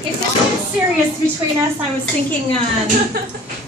If this gets serious between us, I was thinking,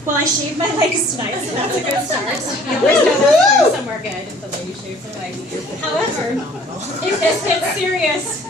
well, I shaved my legs tonight, so that's a good start. You always know that's going somewhere good if the lady shaves her legs. However, if this gets serious,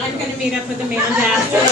I'm going to meet up with Amanda afterwards.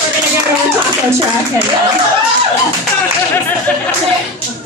We're going to go to a taco truck.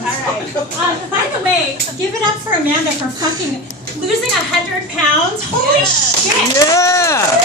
All right. By the way, give it up for Amanda for fucking losing 100 pounds. Holy shit! Yeah!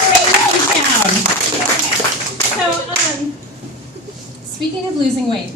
Crazy town. So, speaking of losing weight,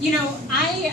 you know, I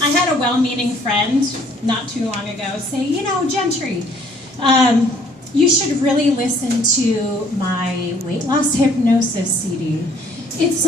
had a well-meaning friend not too long ago say, you know, Gentry, you should really listen to my weight loss hypnosis CD. It's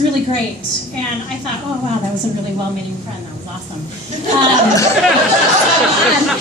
really great. And I thought, oh wow, that was a really well-meaning friend. That was awesome.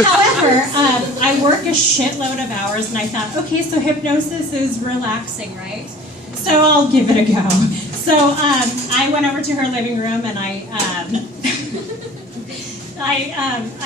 However, I work a shitload of hours, and I thought, okay, so hypnosis is relaxing, right? So I'll give it a go. So I went over to her living room, and I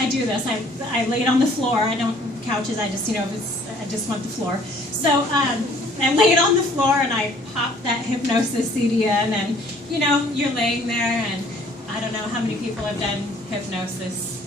do this. I laid on the floor. I don't couches. I just, you know, I just want the floor. So I laid on the floor, and I popped that hypnosis CD in, and you know, you're laying there, and I don't know how many people have done hypnosis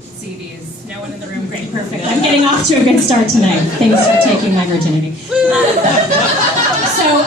CDs. No one in the room. Great, perfect. I'm getting off to a good start tonight. Thanks for taking my virginity. So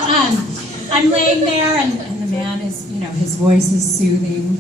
I'm laying there, and the man is, you know, his voice is soothing,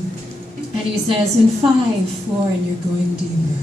and he says, in 5, 4, and you're going deeper,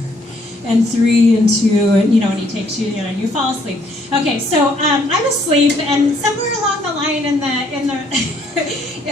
and 3 and 2, and you know, and he takes you, you know, and you fall asleep. Okay, so I'm asleep, and somewhere along the line in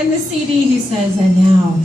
the CD, he says, and now.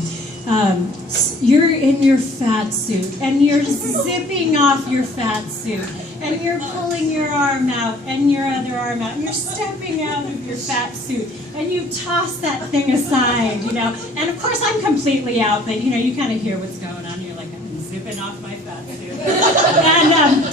You're in your fat suit, and you're zipping off your fat suit, and you're pulling your arm out, and your other arm out, and you're stepping out of your fat suit, and you toss that thing aside, you know, and of course I'm completely out, but you know, you kind of hear what's going on, you're like, I'm zipping off my fat suit, and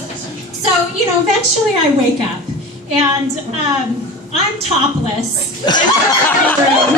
so, you know, eventually I wake up, and I'm topless in her room,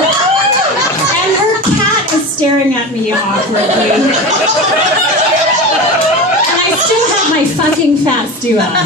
and her cat is staring at me awkwardly. And I still have my fucking fat stew on.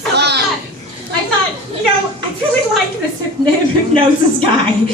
So I thought, you know, I really like this hypnosis guy.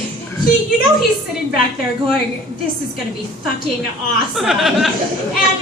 You know, he's sitting back there going, this is going to be fucking awesome. And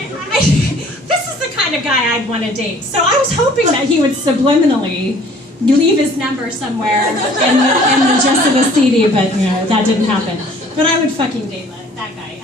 this is the kind of guy I'd want to date. So I was hoping that he would subliminally leave his number somewhere in the gist of the CD, but you know, that didn't happen. But I would fucking date that guy.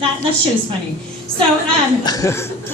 That shit is funny. So,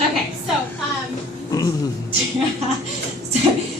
okay, so,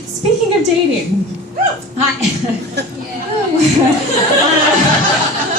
speaking of dating,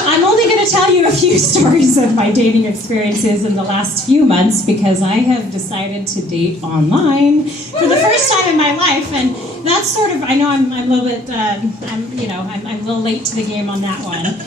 I'm only going to tell you a few stories of my dating experiences in the last few months because I have decided to date online for the first time in my life, and that's sort of, I know I'm a little bit, I'm a little late to the game on that one.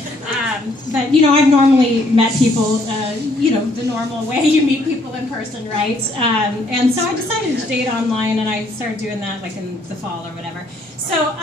But you know, I've normally met people, you know, the normal way you meet people in person, right? And so I decided to date online, and I started doing that like in the fall or whatever. So,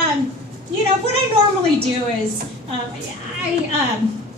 you know, what I normally do is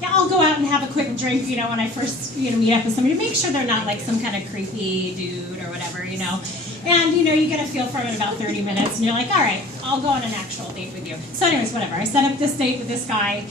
I'll go out and have a quick drink, you know, when I first, you know, meet up with somebody, make sure they're not like some kind of creepy dude or whatever, you know. And, you know, you get a feel for it in about 30 minutes, and you're like, all right, I'll go on an actual date with you. So anyways, whatever. I set up this date with this guy,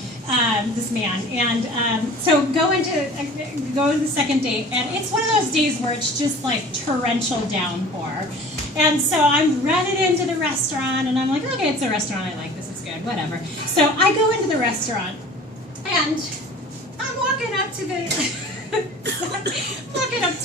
this man, and so go into the second date, and it's one of those days where it's just like torrential downpour. And so I'm running into the restaurant, and I'm like, okay, it's a restaurant I like, this is good, whatever. So I go into the restaurant, and I'm walking up to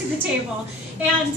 the table, and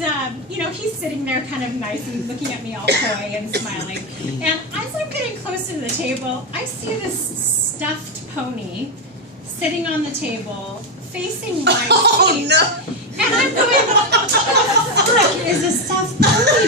you know, he's sitting there kind of nice and looking at me all coy and smiling. And as I'm getting closer to the table, I see this stuffed pony sitting on the table, facing my face. Oh no! And I'm going, what the fuck is a stuffed pony?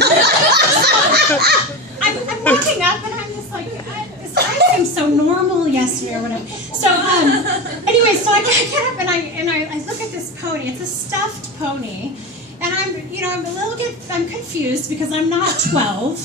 I'm walking up, and I'm just like, this guy seems so normal yesterday or whatever. So anyway, so I get up and I look at this pony. It's a stuffed pony, and I'm confused because I'm not 12.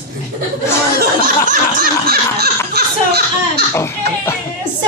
So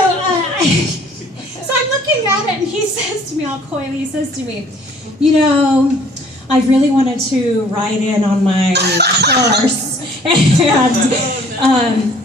looking at it, and he says to me, all coyly, he says to me, you know, I really wanted to ride in on my horse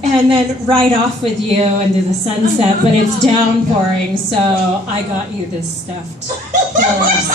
and then ride off with you into the sunset, but it's downpouring, so I got you this stuffed horse.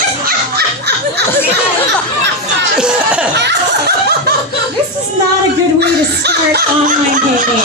This is not a good way to start online dating.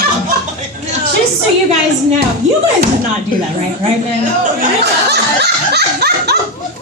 Just so you guys know, you guys did not do that, right, man?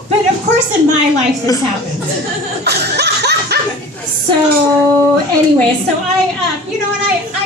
But of course, in my life, this happens. So anyway, so I,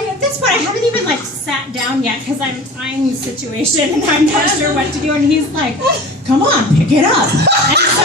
at this point, I haven't even like sat down yet because I'm trying the situation and I'm not sure what to do. And he's like, "Come on, pick it up." And so,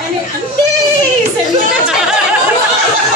and it knees and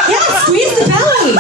yeah, squeeze the belly.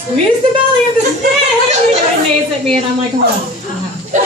Squeeze the belly of the snake. And maze at me, and I'm like, oh. And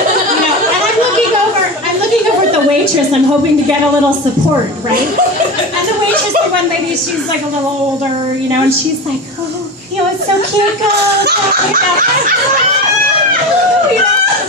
I'm looking over at the waitress. I'm hoping to get a little support, right? And the waitress, the one lady, she's like a little older, and she's like, oh, it's so cute, girl.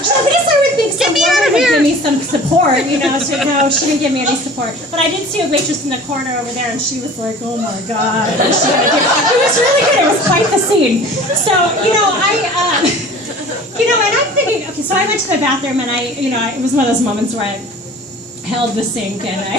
At least I would think someone would give me some support, so no, she didn't give me any support. But I did see a waitress in the corner over there, and she was like, oh my God. It was really good. It was quite the scene. So, and I'm thinking, okay, so I went to the bathroom, and it was one of those moments where I held the sink, and I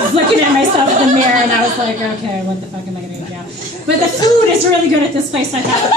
was looking at myself in the mirror, and I was like, okay, what the fuck am I going to do now? But the food is really good at this place, I thought,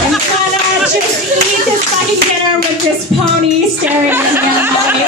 I'm gonna just eat this fucking dinner with this pony staring at me.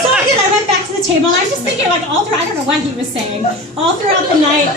So I went back to the table, and I was just thinking, like, all through, I don't know what he was saying, all throughout the night,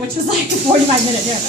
which was like a 45-minute dinner.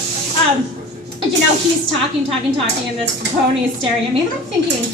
He's talking, and this pony is staring at me, and I'm thinking,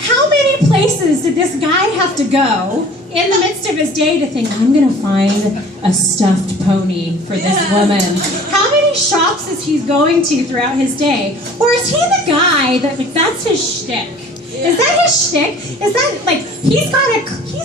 how many places did this guy have to go in the midst of his day to think, I'm going to find a stuffed pony for this woman? How many shops is he going to throughout his day? Or is he the guy that, that's his shtick? Is that his shtick? Is that, he's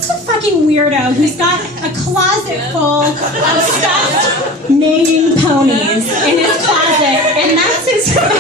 a fucking weirdo who's got a closet full of stuffed neighing ponies in his closet, and that's his thing!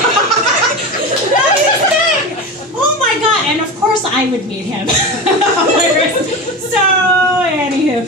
Oh my God, and of course I would meet him.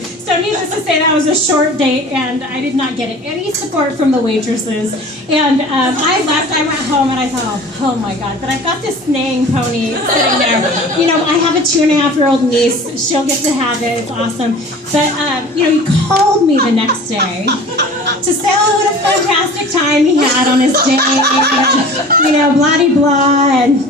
So needless to say, that was a short date, and I did not get any support from the waitresses. And I left, I went home, and I thought, oh my God, but I've got this neighing pony sitting there. I have a 2.5-year-old niece. She'll get to have it. It's awesome. But, he called me the next day to say, oh, what a fantastic time he had on his date, and, blah-de-blah, and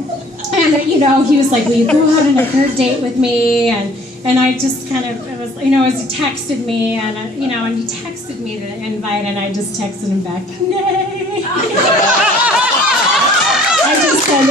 he was like, will you go out on a third date with me? And I just kind of, it was, as he texted me, and, and he texted me the invite, and I just texted him back, nay. I just said,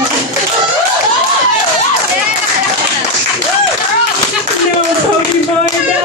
no, pony boy, no.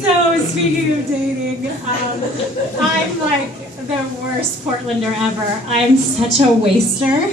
So, speaking of dating, I'm like the worst Portlander ever. I'm such a waster.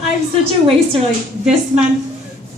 I'm such a waster. This month,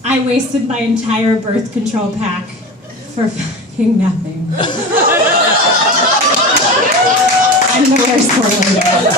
I wasted my entire birth control pack for fucking nothing. I'm the worst Portlander ever.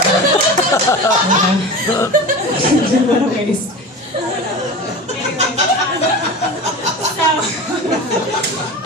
What a waste.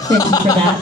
Thank you for that.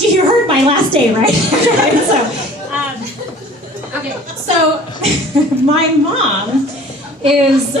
You heard my last day, right? So my mom is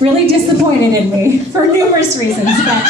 really disappointed in me for numerous reasons, but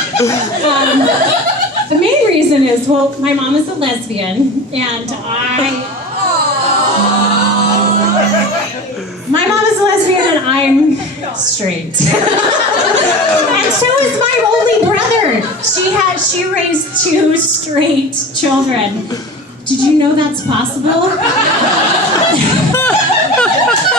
the main reason is, my mom is a lesbian, and my mom is a lesbian, and I'm straight. And so is my only brother. She raised 2 straight children. Did you know that's possible?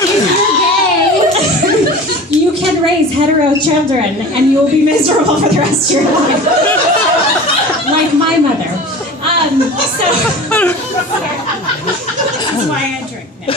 If you're gay, you can and raise hetero children, and you will be miserable for the rest of your life. Like my mother. So this is why I drink now.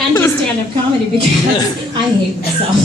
And do stand-up comedy because I hate myself.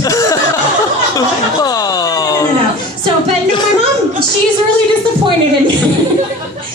No. So, but no, my mom, she's really disappointed in me.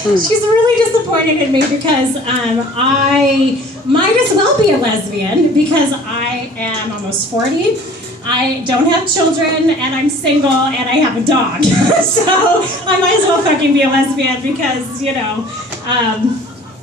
She's really disappointed in me because I might as well be a lesbian because I am almost 40. I don't have children, and I'm single, and I have a dog. So I might as well fucking be a lesbian because, you know,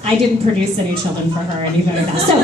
I didn't produce any children for her or anything like that. So,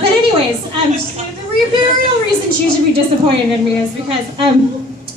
but anyways, the real reason she should be disappointed in me is because,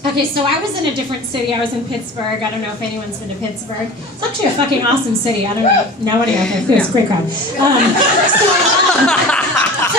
okay, so I was in a different city. I was in Pittsburgh. I don't know if anyone's been to Pittsburgh. It's actually a fucking awesome city. I don't know. Nobody out there. It's a great crowd. So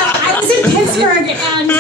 I was in Pittsburgh, and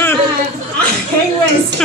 I was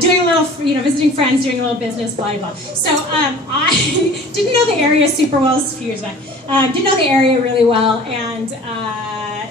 doing a little, visiting friends, doing a little business, blah, blah. So I didn't know the area super well. This was a few years back. Didn't know the area really well, and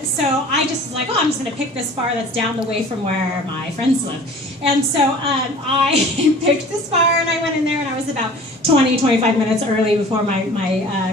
so I just was like, I'm just going to pick this bar that's down the way from where my friends live. And so I picked this bar, and I went in there, and I was about 20-25 minutes early before my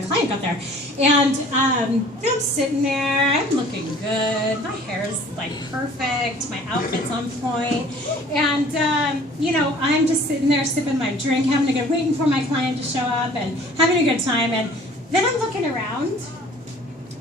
client got there. And I'm sitting there, I'm looking good, my hair's like perfect, my outfit's on point, and I'm just sitting there sipping my drink, waiting for my client to show up and having a good time. And then I'm looking around,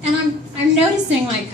and I'm noticing like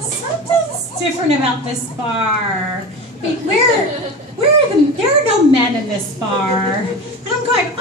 something's different about this bar. Like, there are no men in this bar. And I'm going,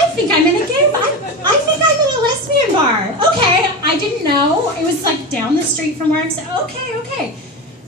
I think I'm in a gay bar. I think I'm in a lesbian bar. Okay, I didn't know. It was like down the street from where I'm saying, okay.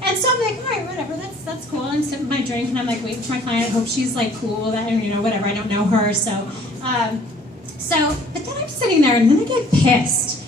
And so I'm like, all right, whatever, that's cool. I'm sipping my drink, and I'm like waiting for my client. I hope she's like cool, that, whatever, I don't know her. So, but then I'm sitting there, and then I get pissed.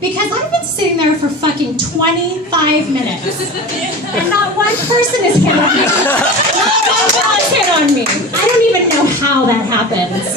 Because I've been sitting there for fucking 25 minutes, and not one person has hit on me. Not one girl has hit on me. I don't even know how that happens.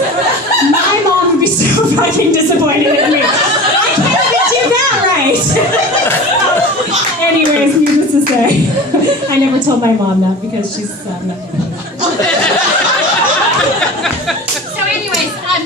My mom would be so fucking disappointed in me. I can't even do that right. Anyways, needless to say, I never told my mom that because she's not.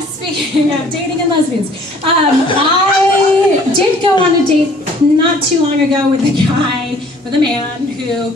Speaking of dating and lesbians, I did go on a date not too long ago with a man who,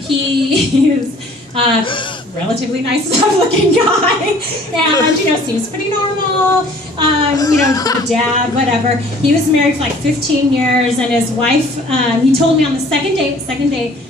he is a relatively nice enough-looking guy, and, seems pretty normal, the dad, whatever. He was married for like 15 years, and his wife, he told me on the second date,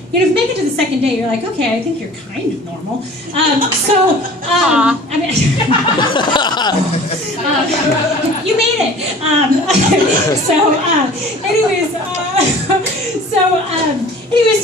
if you make it to the second date, you're like, okay, I think you're kind of normal. You made it. So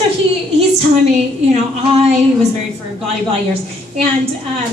he's telling me, I was married for blah years, and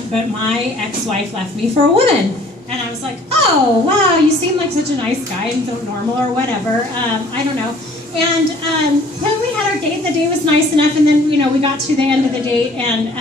but my ex-wife left me for a woman. And I was like, oh, wow, you seem like such a nice guy and so normal or whatever. I don't know. And then we had our date. The date was nice enough, and then we got to the end of the date, and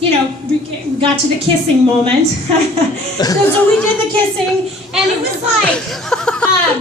we got to the kissing moment. So we did the kissing, and it was like, have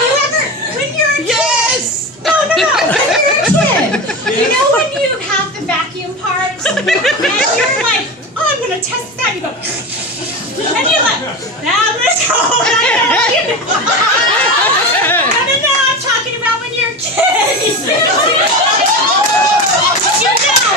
you ever, when you're a kid? Yes. No. When you're a kid, when you have the vacuum part, and you're like, I'm gonna test that. You go. And you're like, no, I'm talking about when you're a kid.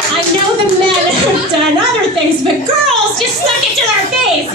I know the men have done other things, but girls just suck it to their face,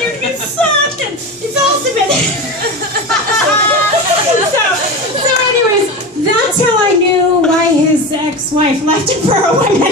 you're getting sucked, and it's also been... so anyways, that's how I knew why his ex-wife left him for a woman.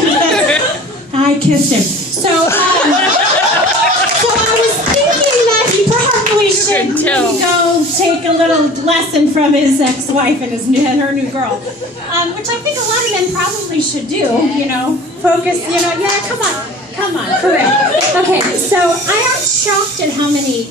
I kissed him. So I was thinking that he probably should go take a little lesson from his ex-wife and her new girl, which I think a lot of men probably should do. Focus. Come on, for real. Okay, so I am shocked at how many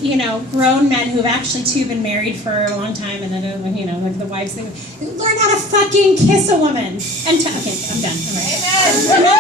grown men who've actually been married for a long time, and then like the wives learn how to fucking kiss a woman. Okay, I'm done. All right. I'm not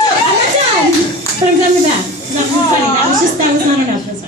done. But I'm done with that. Nothing funny. That was not enough.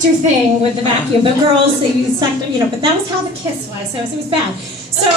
suctor thing with the vacuum, but girls, they use suctor, but that was how the kiss was, so it was bad. So,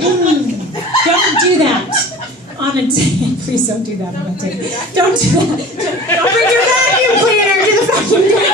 don't do that on a date. Please don't do that on a date. Don't do that. Don't bring your vacuum cleaner to the vacuum cleaner.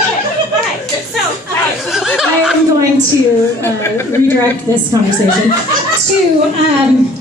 Okay, all right. So, I am going to redirect this conversation to,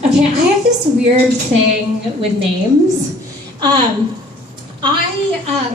okay, I have this weird thing with names.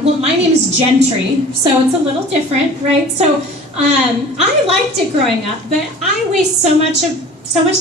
Well, my name is Gentry, so it's a little different, right? So I liked it growing up, but I waste so much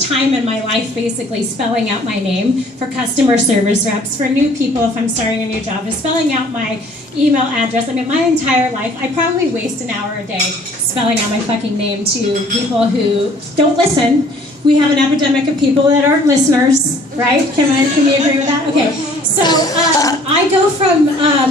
time in my life basically spelling out my name for customer service reps, for new people if I'm starting a new job, is spelling out my email address. I mean, my entire life, I probably waste an hour a day spelling out my fucking name to people who don't listen. We have an epidemic of people that aren't listeners, right? Can we agree with that? Okay, so I go from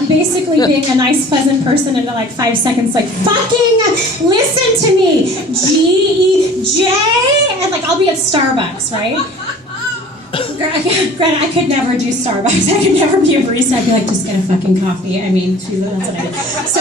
basically being a nice, pleasant person into like 5 seconds, like, fucking listen to me, G-E-J, and like I'll be at Starbucks, right? Granted, I could never do Starbucks. I could never be a barista. I'd be like, just get a fucking coffee. I mean, that's what I do. So,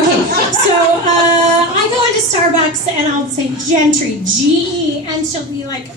okay. So, I go into Starbucks and I'll say Gentry, G-E, and she'll be like,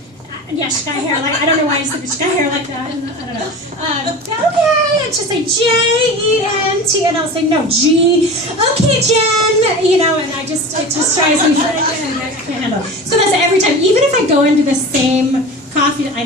yeah, she got hair like, I don't know why I said she got hair like that. I don't know. Okay, and she'll say J-E-N-T, and I'll say, no, G, okay, Jen, and it just drives me, I can't handle it. So that's every time, even if I go into the same coffee, I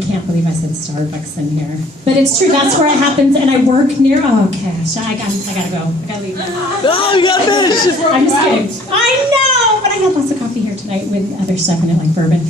can't believe I said Starbucks in here. But it's true, that's where it happens, and I work near, oh gosh, I gotta go. I gotta leave now. No, you gotta finish. I'm just kidding. I know, but I had lots of coffee here tonight with other stuff in it, like bourbon.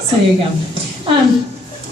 So there you go.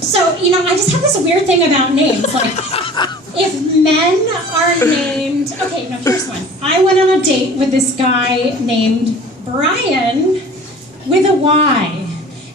So, I just have this weird thing about names. Like, if men are named, okay, no, here's one. I went on a date with this guy named Brian with a Y.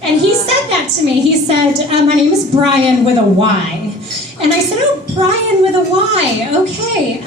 And he said that to me. He said, my name is Brian with a Y. And I said, oh, Brian with a Y. Okay,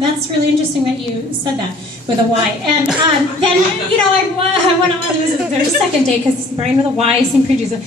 that's really interesting that you said that, with a Y. And then, I went on, there was a second date, because Brian with a Y seemed pretty decent.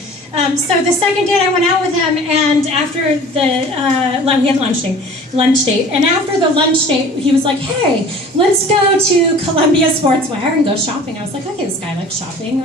So the second date, I went out with him, and after we had lunch date, and after the lunch date, he was like, hey, let's go to Columbia Sportswear and go shopping. I was like, okay, this guy likes shopping.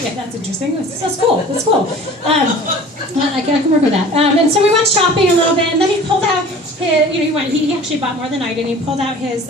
Yeah, that's interesting. That's cool. That's cool. I can work with that. And so we went shopping a little bit, and then he pulled out his, he actually bought more than I did. He pulled out his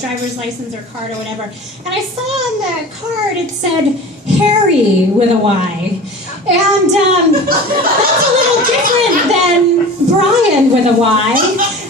driver's license or card or whatever. And I saw on the card it said Harry with a Y. And that's a little different than Brian with a Y.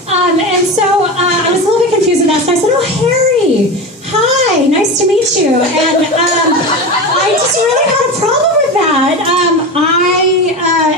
And so I was a little bit confused with that. So I said, oh, Harry. Hi, nice to meet you. And I just really had a problem with that.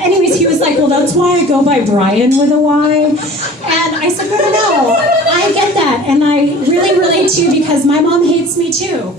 Anyways, he was like, well, that's why I go by Brian with a Y. And I said, no, I get that. And I really relate to you because my mom hates me too.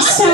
So,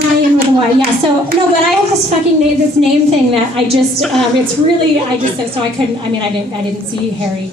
Brian with a Y. Yeah, so, no, but I have this fucking this name thing that I just, it's really, so I couldn't, I didn't see Harry.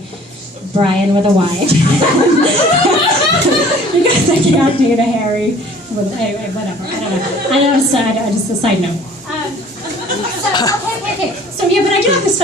Brian with a Y. Because I can't date a Harry. Anyway, whatever. I don't know. Just a side note. Okay. So yeah, but I do have this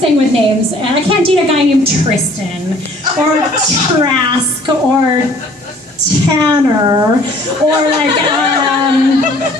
thing with names, and I can't date a guy named Tristan or Trask or Tanner or like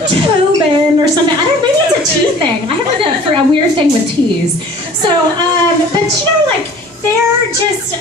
Tobin or something. Maybe it's a T thing. I have a weird thing with T's. So, but they're just,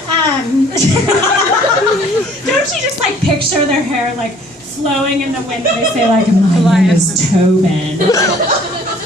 don't you just picture their hair flowing in the wind and they say my name is Tobin.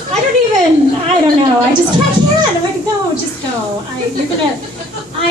I don't know, I can't. I'm like, no, just go. I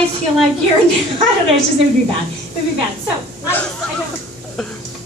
feel like you're, I don't know, it would be bad. It would be bad. So, I don't,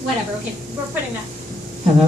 whatever, okay, we're putting that. Hello?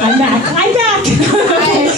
I'm back. Okay.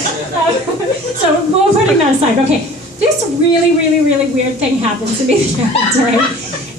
So, we're putting that aside. Okay. This really, really, really weird thing happened to me the other day.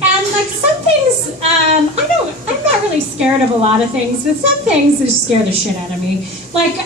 And some things, I'm not really scared of a lot of things, but some things just scare the shit out of me. Maybe,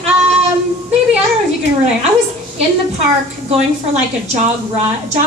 I don't know if you can relate. I was in the park going for a jog walk, because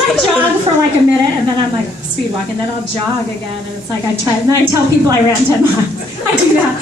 I jog for a minute and then I'm speed walk and then I'll jog again and it's I try, and then I tell people I ran 10 miles. I do that.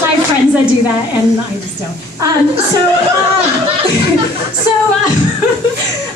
My friends that do that, and I just don't. So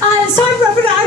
I'm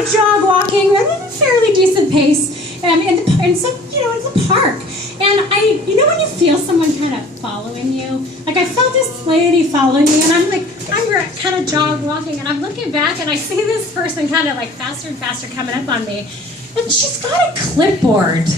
jog walking at a fairly decent pace, in some, it's a park. And when you feel someone kind of following you, like I felt this lady following me, and I'm kind of jog walking, and I'm looking back, and I see this person kind of like faster and faster coming up on me, and she's got a clipboard.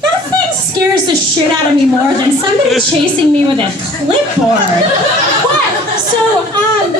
Nothing scares the shit out of me more than somebody chasing me with a clipboard. What? So I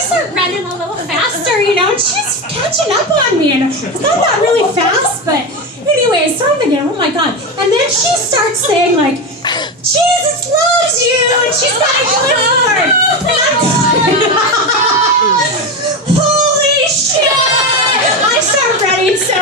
start running a little faster, and she's catching up on me, and it's not really fast, but anyway, so I'm thinking, oh my God. And then she starts saying, like, Jesus loves you, and she's got a clipboard. And I'm holy shit! I start running so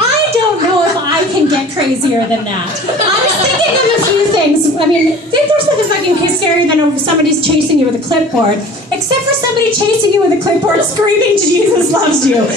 I don't know if I can get crazier than that. I was thinking of a few things. I mean, there's nothing fucking scarier than somebody's chasing you with a clipboard, except for somebody chasing you with a clipboard screaming, Jesus loves you. And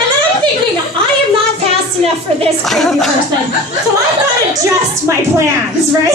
then I'm thinking, I am not fast enough for this crazy person, so I've got to adjust my plans, right?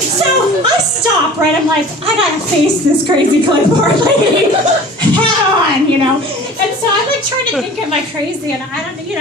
So I stop, right? I'm like, I gotta face this crazy clipboard lady head on, And so I'm like trying to think, am I crazy? And I don't, you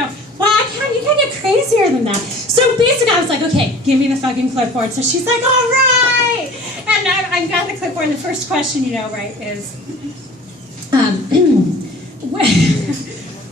can't get crazier than that. So basically I was like, okay, give me the fucking clipboard. So she's like, all right. And I got the clipboard, and the first question, right, is,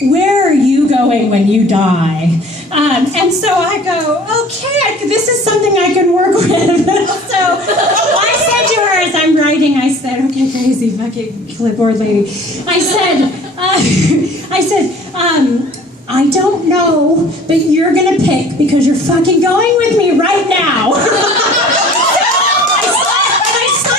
where are you going when you die? And so I go, okay, this is something I can work with. So I said to her as I'm writing, I said, okay, crazy fucking clipboard lady. I said, I don't know, but you're gonna pick because you're fucking going with me right now.